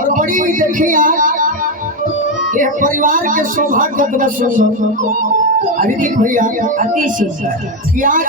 और बड़ी देखिए आज ये परिवार के सौभाग्य कितना सुंदर अरिदीप भैया अति सुंदर कि आज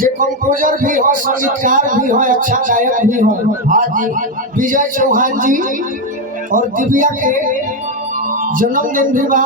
जे कंपोजर भी हो, संगीतकार भी हो, अच्छा गायक भी हो, हाँ जी विजय चौहान जी और दिव्या के जन्मदिन भी बा।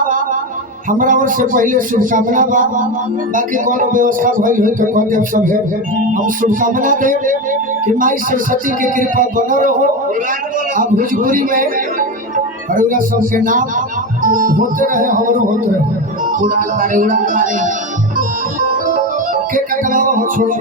हमरा ओर से पहले शुभकामना बा। बाकी कोनो व्यवस्था भइल हो तो कहते सब है हम शुभकामना दे कि माई सरस्वती की कृपा बना रहो। अब भोजपुरी में अरुणा सब के नाम होते रहे, हमरो होते रहे। उड़ान मारे के कटवावा हो छोड़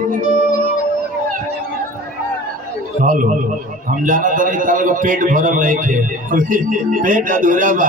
हेलो हम जाना था नहीं ताल को पेट भरल नहीं थे पेट अधूरा बा।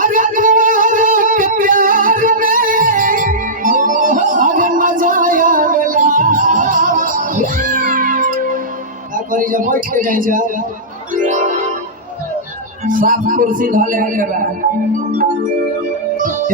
अरे तुम्हारे के प्यार में अरे मजा आवेला का करी जब बैठ के जाई जा साफ कुर्सी धले बा।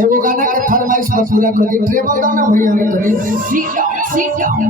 एगो गाना के फरमाइश पर पूरा कर दी। ट्रेबल दो ना भैया में तनी सीट डाउन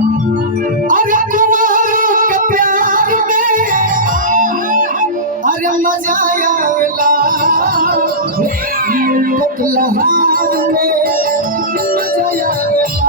अरे तुम्हारे के प्यार में अरे मजा आवेला कतलहार में मजा आवेला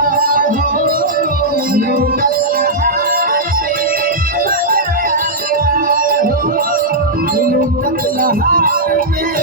कतलहार में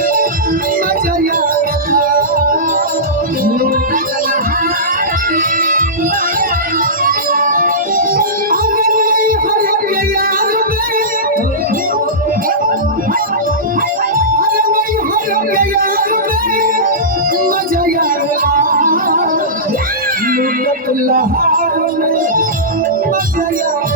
मजा आवेला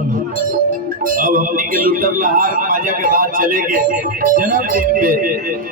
अब हमनी के लुटर लहार माजा के बाद चलेंगे जन्मदिन पे।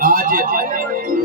आज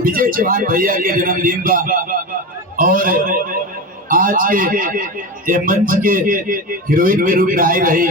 विजय चौहान भैया के जन्मदिन बा और आज के ये मंच के हीरोइन के रूप में आई रही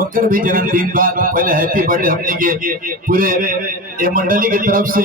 उनकर भी जन्मदिन बा। पहले हैप्पी बर्थडे हमनी के पूरे ये मंडली की तरफ से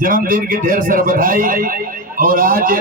जन्मदिन की ढेर सारा बधाई। और आज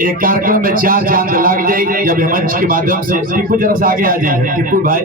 एक कार्यक्रम में 4 चांद लग जाए जब मंच के माध्यम से। टिप्पू जरा से आगे आ जाए टिप्पू भाई।